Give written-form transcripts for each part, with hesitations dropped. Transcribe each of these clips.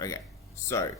Okay, so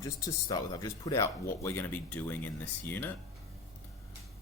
just to start with, I've just put out what we're going to be doing in this unit.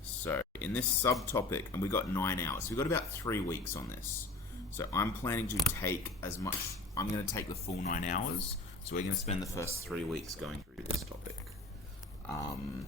So in this subtopic, and we got 9 hours, so we've got about 3 weeks on this. So I'm planning to take as much, I'm going to take the full 9 hours. So we're going to spend the first 3 weeks going through this topic. Um,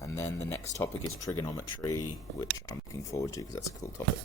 and then the next topic is trigonometry, which I'm looking forward to because that's a cool topic.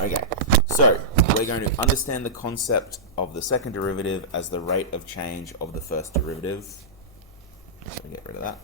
Okay, so we're going to understand the concept of the second derivative as the rate of change of the first derivative. So we get rid of that.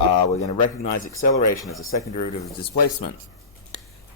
We're going to recognize acceleration as a second derivative of displacement.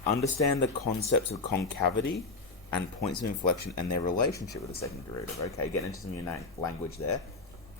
Understand the concepts of concavity and points of inflection and their relationship with the second derivative. Okay, getting into some new language there.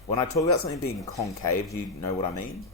When I talk about something being concave, do you know what I mean?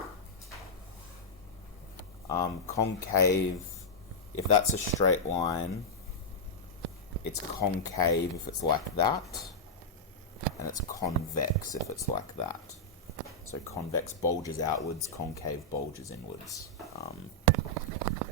Concave, if that's a straight line, it's concave if it's like that, and it's convex if it's like that. So convex bulges outwards, concave bulges inwards.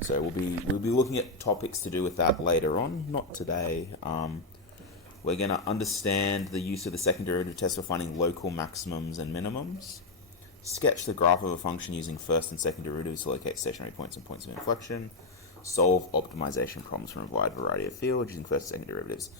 So we'll be looking at topics to do with that later on, not today. We're going to understand the use of the second derivative test for finding local maximums and minimums. Sketch the graph of a function using first and second derivatives to locate stationary points and points of inflection. Solve optimization problems from a wide variety of fields using first and second derivatives.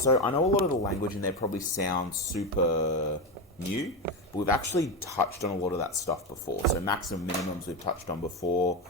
So I know a lot of the language in there probably sounds super new, but we've actually touched on a lot of that stuff before. So maximum minimums we've touched on before.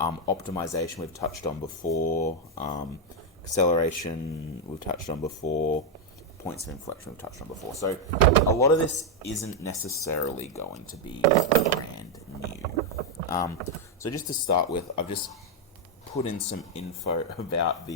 Optimization we've touched on before. Acceleration we've touched on before. Points of inflection we've touched on before. So a lot of this isn't necessarily going to be brand new. So just to start with, I've just put in some info about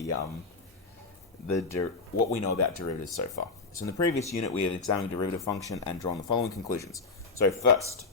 what we know about derivatives so far. So in the previous unit, we have examined a derivative function and drawn the following conclusions. So first,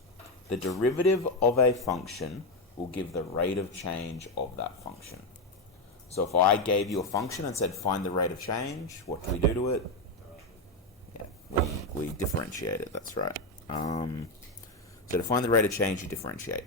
the derivative of a function will give the rate of change of that function. So if I gave you a function and said find the rate of change, what do we do to it? Yeah, we differentiate it, that's right. So to find the rate of change, you differentiate.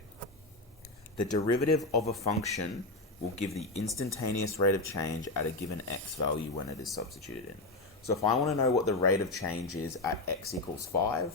The derivative of a function will give the instantaneous rate of change at a given x value when it is substituted in. So if I want to know what the rate of change is at x equals 5,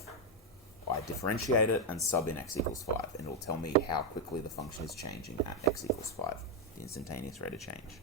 I differentiate it and sub in x equals 5, and it'll tell me how quickly the function is changing at x equals 5, the instantaneous rate of change.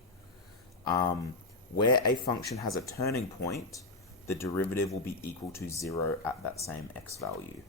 Where a function has a turning point, the derivative will be equal to 0 at that same x value.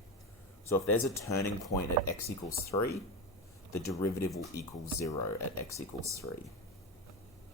So if there's a turning point at x equals 3, the derivative will equal 0 at x equals 3.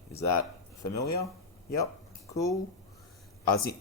Is that familiar? Yep, cool.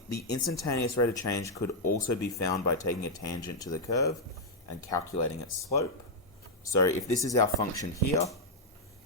The instantaneous rate of change could also be found by taking a tangent to the curve and calculating its slope. So if this is our function here,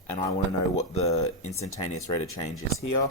and I want to know what the instantaneous rate of change is here,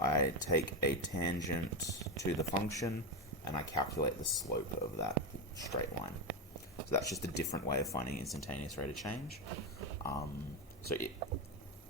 I take a tangent to the function and I calculate the slope of that straight line. So that's just a different way of finding instantaneous rate of change.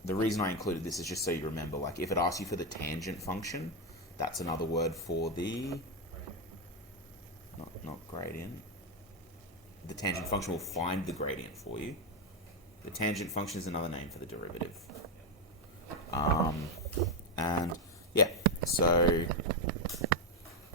The reason I included this is just so you remember, like if it asks you for the tangent function, that's another word for the, not gradient. The tangent function will find the gradient for you. The tangent function is another name for the derivative. And yeah, so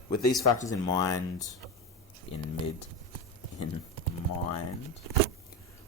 with these factors in mind,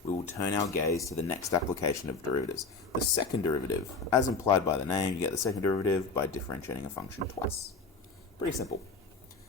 we will turn our gaze to the next application of derivatives. The second derivative. As implied by the name, you get the second derivative by differentiating a function twice. Pretty simple.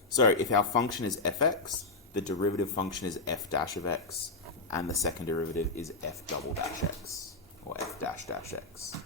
So if our function is fx, the derivative function is f dash of x, and the second derivative is f double dash x, or f dash dash x.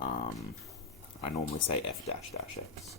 I normally say f dash dash x.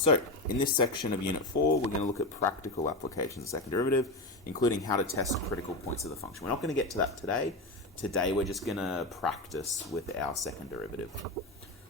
So in this section of Unit 4, we're going to look at practical applications of second derivative, including how to test critical points of the function. We're not going to get to that today. Today we're just going to practice with our second derivative.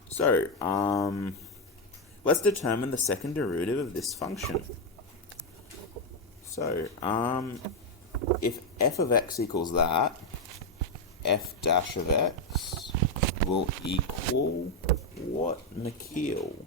So let's determine the second derivative of this function. So if f of x equals that, f dash of x will equal what, Nikhil?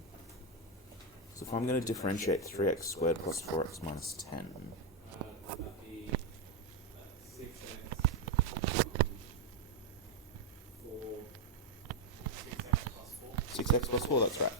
So if I'm going to differentiate 3x squared plus 4x minus 10. 6x plus 4, that's right.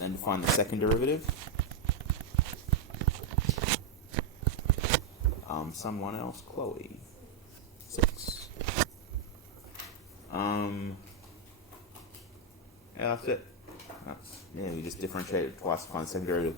And to find the second derivative, someone else, Chloe. 6. Yeah, that's it. We just differentiate it twice to find the second derivative.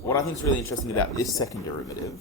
What I think is really interesting about this second derivative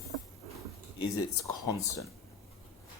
is it's constant.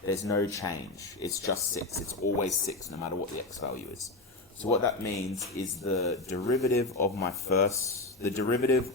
There's no change. It's just 6. It's always 6, no matter what the x value is. So what that means is the derivative of my first derivative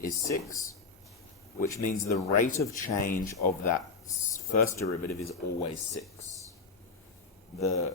is 6, which means the rate of change of that first derivative is always 6. The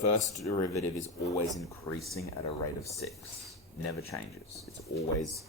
first derivative is always increasing at a rate of 6. Never changes. It's always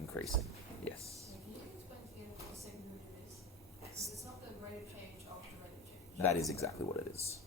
increasing. Yes. Can you explain again what the second derivative is? Because it's not the rate of change of the rate of change. That is exactly what it is.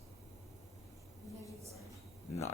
No.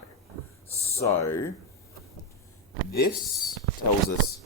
So, this tells us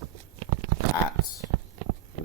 at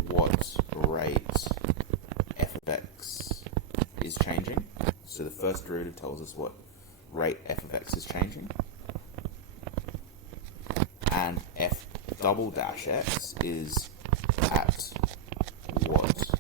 what rate f of x is changing. So the first derivative tells us what rate f of x is changing. And f double dash x is at what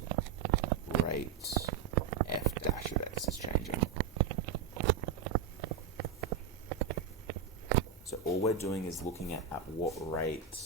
rate f dash of x is changing. So all we're doing is looking at what rate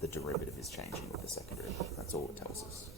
the derivative is changing with the second derivative. That's all it tells us.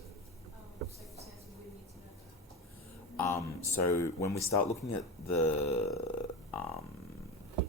So when we start looking at the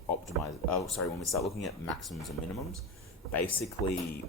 when we start looking at maximums and minimums, basically,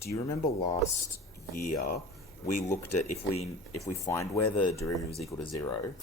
do you remember last year we looked at if we find where the derivative is equal to 0,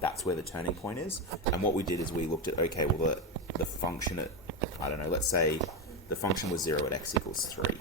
that's where the turning point is. And what we did is we looked at, okay, well the function at, I don't know, let's say the function was 0 at x equals 3.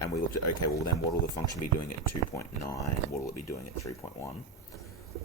And we looked at, okay, well then what will the function be doing at 2.9? What will it be doing at 3.1?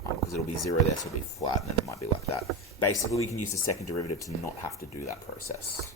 Because it'll be 0 there, so it'll be flat, and then it might be like that. Basically, we can use the second derivative to not have to do that process,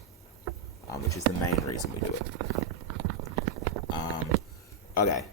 which is the main reason we do it. Okay.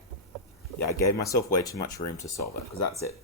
Yeah, I gave myself way too much room to solve it, because that's it.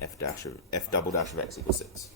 F double dash of x equals 6.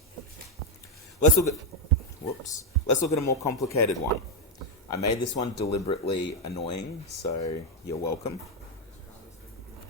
Let's look at a more complicated one. I made this one deliberately annoying, so you're welcome.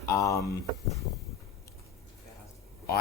I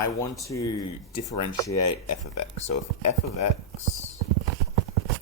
want to differentiate f of x. So if f of x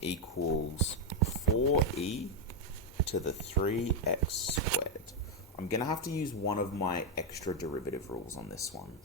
equals 4e to the 3x squared, I'm going to have to use one of my extra derivative rules on this one.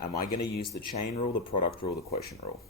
Am I going to use the chain rule, the product rule, the quotient rule?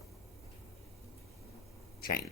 Chain.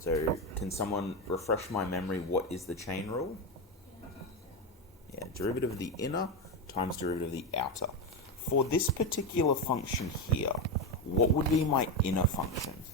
So can someone refresh my memory, what is the chain rule? Yeah, derivative of the inner times derivative of the outer. For this particular function here, what would be my inner function?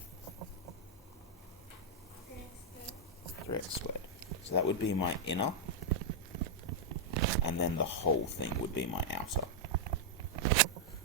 3x squared. So that would be my inner, and then the whole thing would be my outer.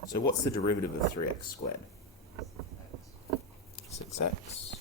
So what's the derivative of 3x squared? 6x.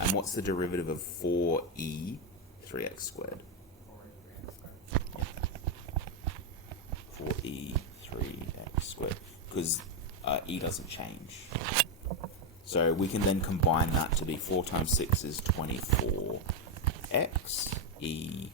And what's the derivative of 4e 3x squared? 4e 3x squared. Because e doesn't change. So we can then combine that to be 4 times 6 is 24x, e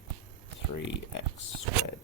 3x squared.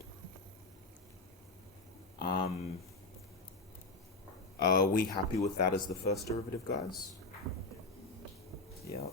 Are we happy with that as the first derivative, guys? Yeah.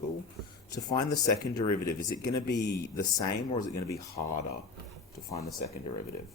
Cool. To find the second derivative, is it going to be the same or is it going to be harder to find the second derivative?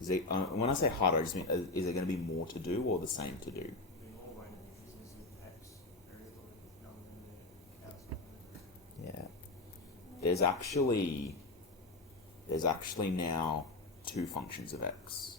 Is it, when I say harder, I just mean, is it going to be more to do or the same to do? Yeah. There's actually now 2 functions of x.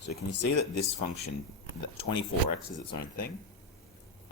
So can you see that this function, that 24x is its own thing,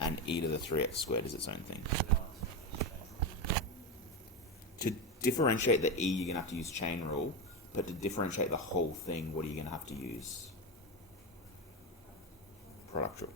and e to the 3x squared is its own thing? To differentiate the e, you're going to have to use chain rule, but to differentiate the whole thing, what are you going to have to use? Product rule.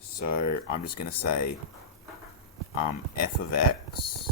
So I'm just going to say f of x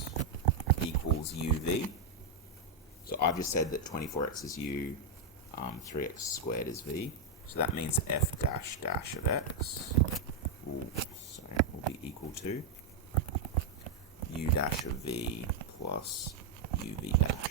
equals uv. So I've just said that 24x is u, 3x squared is v. So that means f dash dash of x will be equal to u dash of v plus uv dash.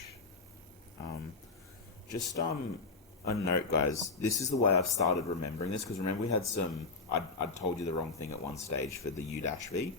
Just a note, guys, this is the way I've started remembering this, because remember we had some, I'd told you the wrong thing at one stage for the u dash v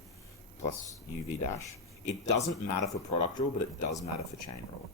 plus uv dash. It doesn't matter for product rule, but it does matter for chain rule.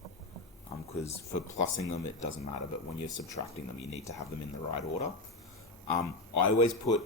Because for plussing them, it doesn't matter, but when you're subtracting them, you need to have them in the right order. I always put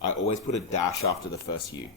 a dash after the first u.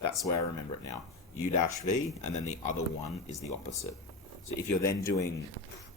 That's the way I remember it now. U dash v, and then the other one is the opposite. So if you're then doing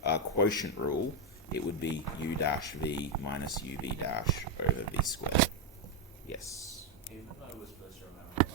quotient rule, it would be u dash v minus uv dash over v squared. Yes. Even though we're supposed to remember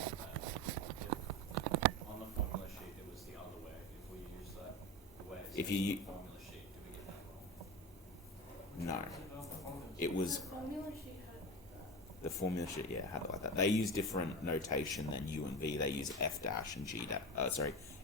that, on the formula sheet it was the other way. If we use that the way it If says you on the formula sheet, do we get that wrong? No. It was The formula sheet had the formula sheet, yeah, had it like that. They use different notation than u and v. They use f dash and g dash.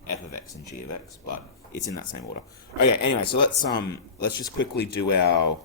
F of x and g of x, but it's in that same order. Okay. Anyway, so let's just quickly do our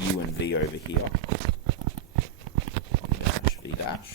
u and v over here. U dash v dash.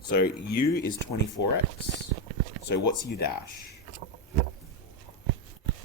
So u is 24x. So what's u dash?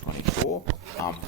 24.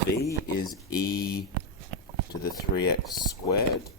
V is e to the 3x squared.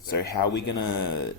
So how are we gonna...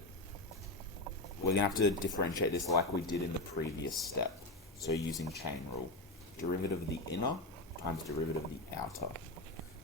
We're gonna have to differentiate this like we did in the previous step. So using chain rule. Derivative of the inner times derivative of the outer.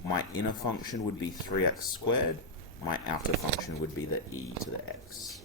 My inner function would be 3x squared. My outer function would be the e to the x.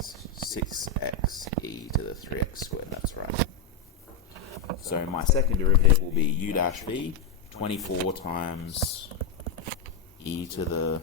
6x e to the 3x squared, that's right. So my second derivative will be u dash v, 24 times e to the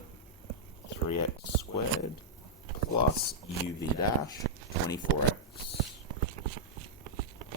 3x squared plus uv dash, 24x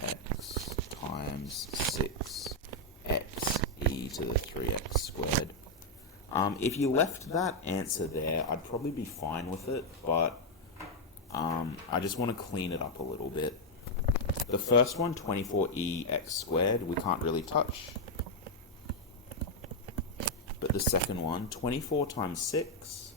x times 6x e to the 3x squared. If you left that answer there, I'd probably be fine with it, but I just want to clean it up a little bit. The first one, 24e x squared, we can't really touch. But the second one, 24 times 6,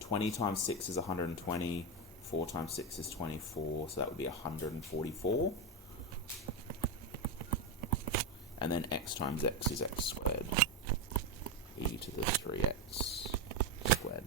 20 times 6 is 120, 4 times 6 is 24, so that would be 144. And then x times x is x squared, e to the 3x squared.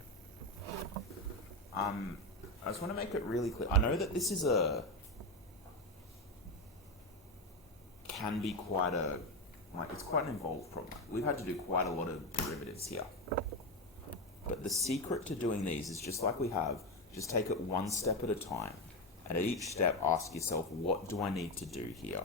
I just want to make it really clear. I know that this is can be quite a, it's quite an involved problem. We've had to do quite a lot of derivatives here. But the secret to doing these is just like we have, just take it one step at a time. And at each step, ask yourself, what do I need to do here?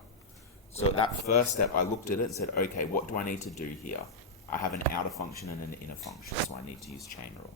So at that first step, I looked at it and said, okay, what do I need to do here? I have an outer function and an inner function, so I need to use chain rule.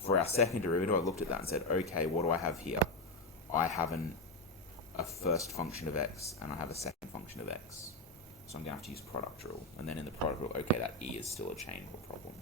For our second derivative, I looked at that and said, okay, what do I have here? I have a first function of x, and I have a second function of x. So I'm going to have to use product rule. And then in the product rule, okay, that e is still a chain rule problem.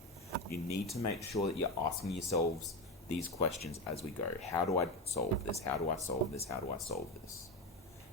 You need to make sure that you're asking yourselves these questions as we go. How do I solve this? How do I solve this? How do I solve this?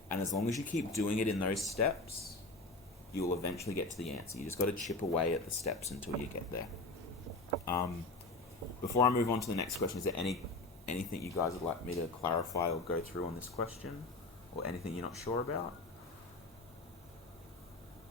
And as long as you keep doing it in those steps, you'll eventually get to the answer. You just got to chip away at the steps until you get there. Before I move on to the next question, is there anything you guys would like me to clarify or go through on this question? Or anything you're not sure about?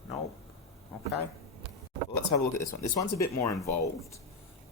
No? Okay. Well, let's have a look at this one. This one's a bit more involved.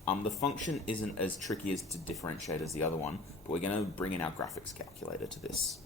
The function isn't as tricky as to differentiate as the other one, but we're going to bring in our graphics calculator to this.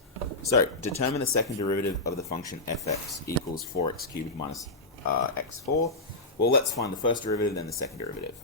So, determine the second derivative of the function fx equals 4x cubed minus x4. Well, let's find the first derivative, then the second derivative.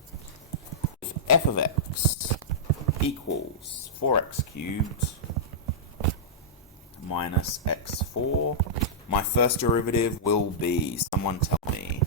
If f of x equals 4x cubed minus x4, my first derivative will be, someone tell me,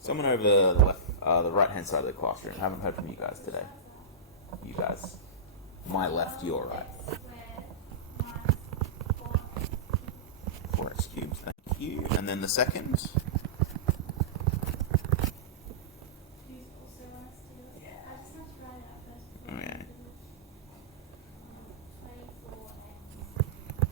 someone over the left, the right-hand side of the classroom. I haven't heard from you guys today. You guys. My left, your right. 4x cubed, thank you. And then the second? Okay.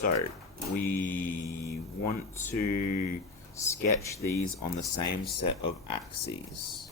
So we want to sketch these on the same set of axes.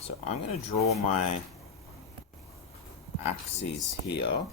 So I'm going to draw my axes here,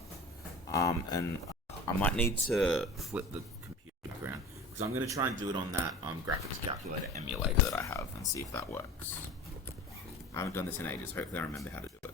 and I might need to flip the computer around because I'm going to try and do it on that graphics calculator emulator that I have and see if that works. I haven't done this in ages. Hopefully I remember how to do it.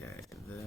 Okay, there.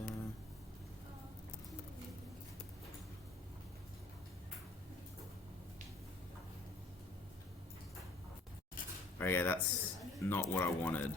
Oh yeah, that's not what I wanted.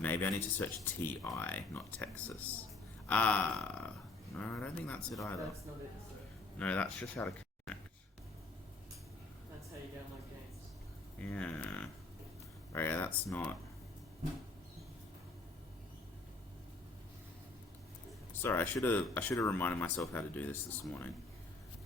Maybe I need to search TI, not Texas. Ah, no, I don't think that's it either. That's not it, sir. No, that's just how to connect. That's how you download games. Yeah. Oh yeah, that's not. Sorry, I should have reminded myself how to do this morning.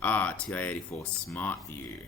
Ah, TI-84 Smart View.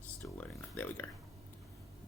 Still loading that. There we go.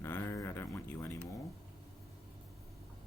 No, I don't want you anymore.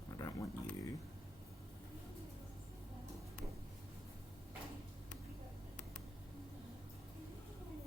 I don't want you.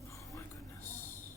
Oh my goodness.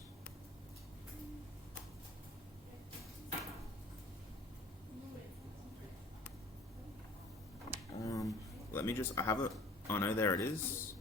Let me just, I have a, oh no, there it is.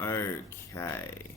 Okay.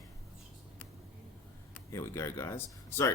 Here we go, guys. So,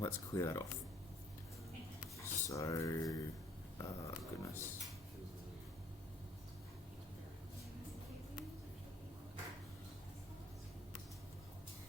let's clear that off. So, oh goodness.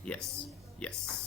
Yes, yes.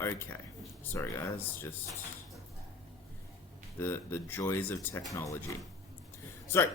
Okay, sorry guys, just the joys of technology. So,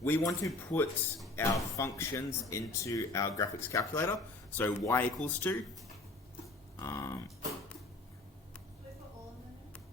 we want to put our functions into our graphics calculator. So y equals 2.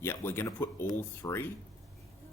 Yeah, we're going to put all 3.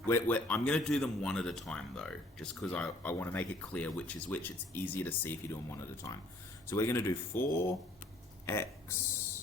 I'm going to do them one at a time though, just because I want to make it clear which is which. It's easier to see if you do them one at a time. So we're going to do 4x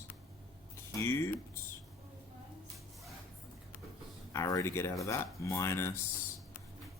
cubed, arrow to get out of that, minus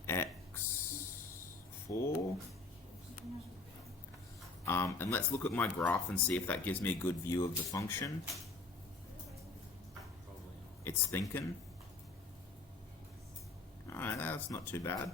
x4. And let's look at my graph and see if that gives me a good view of the function. It's thinking. Alright, that's not too bad.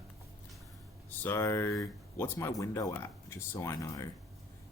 So, what's my window at? Just so I know.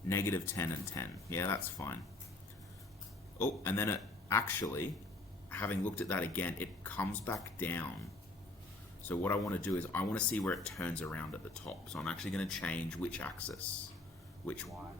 Negative 10 and 10. Yeah, that's fine. Oh, and then it actually, having looked at that again, it comes back down. So what I want to do is I want to see where it turns around at the top. So I'm actually going to change which axis. Which one?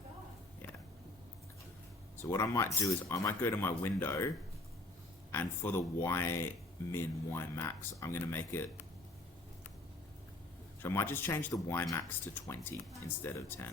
Yeah. So what I might do is I might go to my window, and for the y min, y max, I'm going to make it... So I might just change the y max to 20 instead of 10.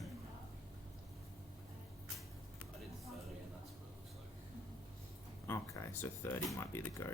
Okay, so 30 might be the go.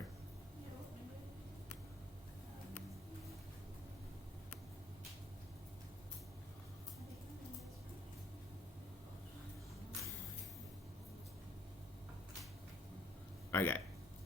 Okay,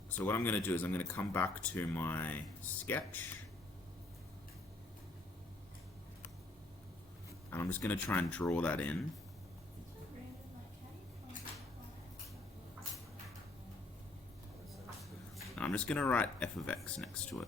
so what I'm going to do is I'm going to come back to my sketch. And I'm just going to try and draw that in. I'm just going to write f of x next to it.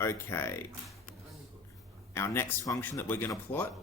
Okay. Our next function that we're going to plot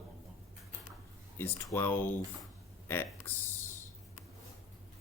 is 12x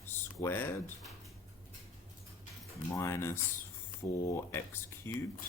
squared minus 4x cubed.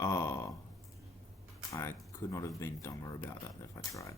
Oh, I could not have been dumber about that if I tried.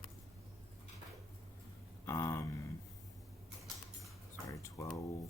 Sorry, 12x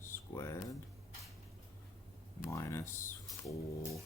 squared minus 4x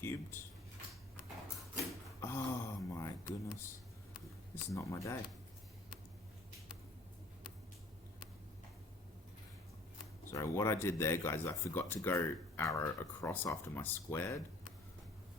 cubed. Oh my goodness. This is So what I did there, guys, is I forgot to go arrow across after my squared,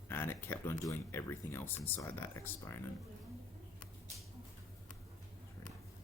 and it kept on doing everything else inside that exponent.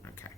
Okay.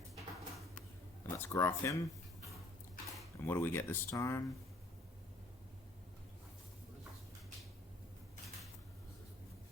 And let's graph him. And what do we get this time?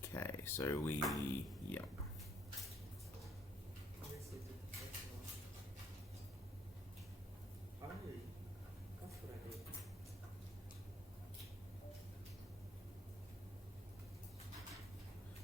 Okay, so we, yep.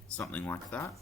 Something like that.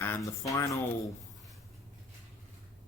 And the final,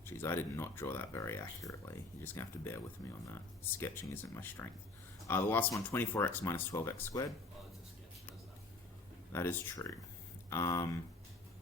geez, I did not draw that very accurately. You're just gonna have to bear with me on that. Sketching isn't my strength. The last one, 24x minus 12x squared. Well, it's a sketch, doesn't it? That is true.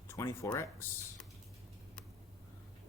24x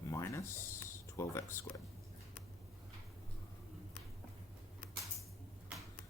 minus 12x squared.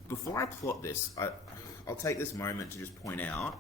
Before I plot this, I'll take this moment to just point out,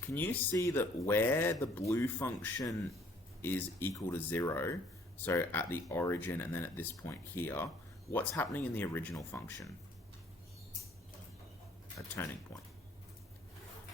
can you see that where the blue function is equal to 0, so at the origin and then at this point here, what's happening in the original function? A turning point.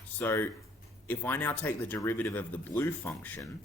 So if I now take the derivative of the blue function,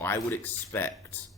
I would expect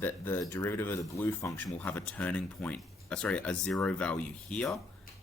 that the derivative of the blue function will have a turning point, a 0 value here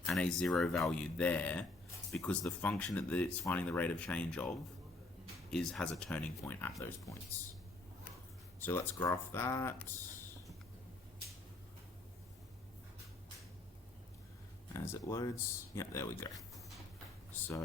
and a 0 value there, because the function that it's finding the rate of change of has a turning point at those points. So let's graph that. As it loads, yep, there we go. So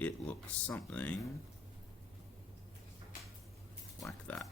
it looks something like that.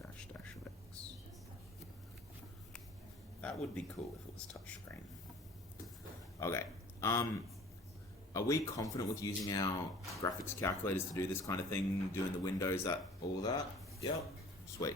Dash dash of x. That would be cool if it was touchscreen. Okay. Are we confident with using our graphics calculators to do this kind of thing, doing the windows, all that? Yep. Sweet.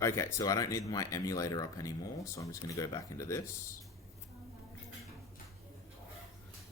Okay, so I don't need my emulator up anymore, so I'm just going to go back into this.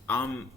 I'm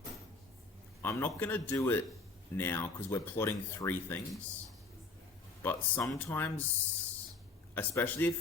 not going to do it now because we're plotting 3 things, but sometimes, especially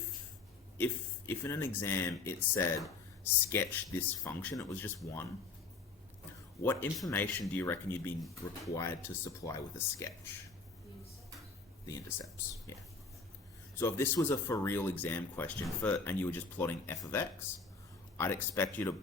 if in an exam it said sketch this function, it was just 1. What information do you reckon you'd be required to supply with a sketch? The intercepts, yeah. So if this was a for real exam question and you were just plotting f of x, I'd expect you to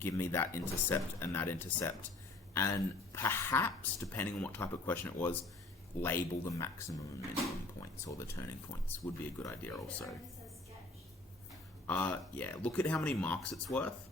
give me that intercept, and perhaps, depending on what type of question it was, label the maximum and minimum points or the turning points would be a good idea also. Yeah, look at how many marks it's worth.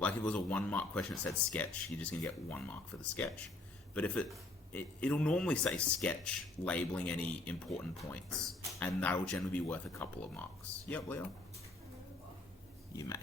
Like if it was a 1-mark question that said sketch, you're just gonna get 1 mark for the sketch. But if it'll normally say sketch, labeling any important points, and that'll generally be worth a couple of marks. Yep, Leo? You may.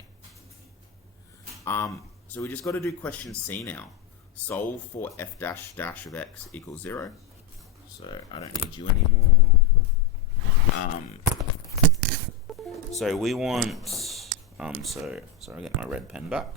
So we just got to do question C now. Solve for f dash dash of x equals 0. So I don't need you anymore. So we want, so I get my red pen back.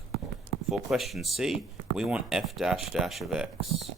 For question C, we want f dash dash of x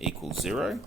equals 0.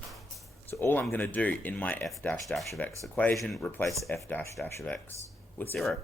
So all I'm going to do in my f dash dash of x equation, replace f dash dash of x with 0.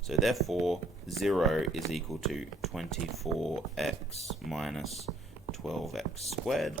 So therefore, 0 is equal to 24x minus 12x squared.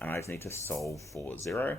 And I just need to solve for 0.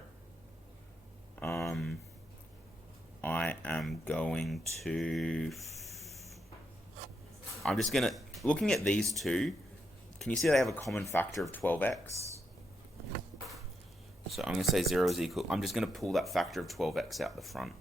I am going to... I'm just going to... Looking at these two, can you see they have a common factor of 12x? So I'm going to say 0 is equal... I'm just going to pull that factor of 12x out the front.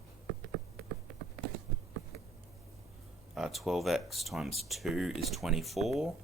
12x times 2 is 24,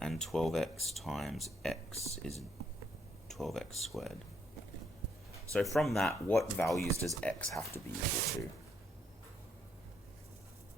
and 12x times x is 12x squared. So from that, what values does x have to be equal to?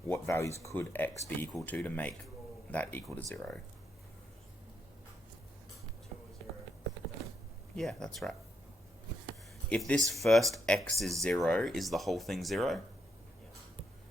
What values could x be equal to make that equal to 0? Yeah, that's right. If this first x is 0, is the whole thing 0?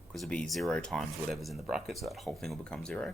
Because it'd be 0 times whatever's in the bracket, so that whole thing will become 0.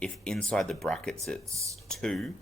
If inside the brackets it's 2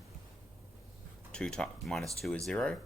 minus 2 is 0,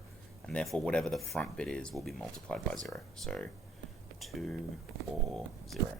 and therefore whatever the front bit is will be multiplied by 0. So 2 or 0.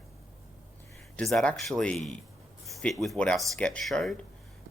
Does that actually fit with what our sketch showed?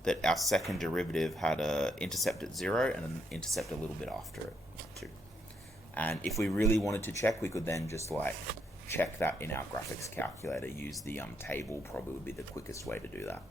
That our second derivative had a intercept at 0 and an intercept a little bit after it, 2. And if we really wanted to check, we could then just like check that in our graphics calculator. Use the table probably would be the quickest way to do that.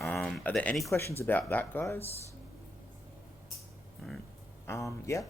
Are there any questions about that, guys? Yeah.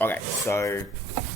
Okay, so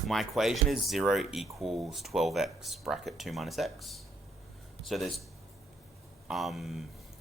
my equation is 0 equals 12x bracket 2 minus x. So there's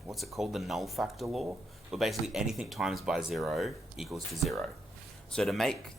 what's it called? The null factor law. But basically anything times by 0 equals to 0. So to make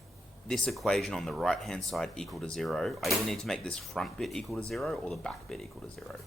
this equation on the right hand side equal to 0, I either need to make this front bit equal to 0 or the back bit equal to 0.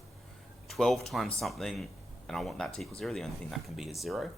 12 times something, and I want that to equal 0, the only thing that can be is 0.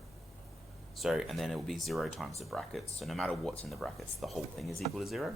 So, and then it will be 0 times the brackets. So no matter what's in the brackets, the whole thing is equal to 0.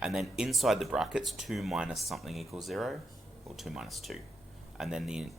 And then inside the brackets, 2 minus something equals 0, or 2 minus 2. And then the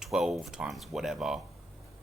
12 times whatever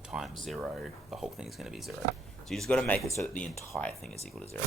times 0, the whole thing is going to be 0. So you just got to make it so that the entire thing is equal to 0.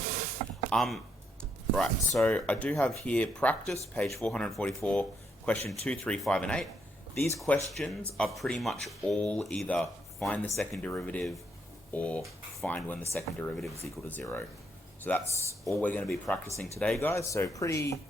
Right, so I do have here practice, page 444, question 2, 3, 5, and 8. These questions are pretty much all either find the second derivative or find when the second derivative is equal to 0. So that's all we're going to be practicing today, guys. So pretty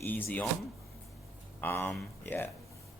easy on. Yeah.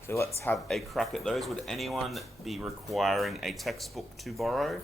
So let's have a crack at those. Would anyone be requiring a textbook to borrow?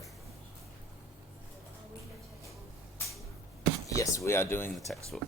Yes, we are doing the textbook.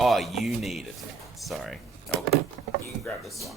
Oh, you need it. Sorry. Okay. You can grab this one.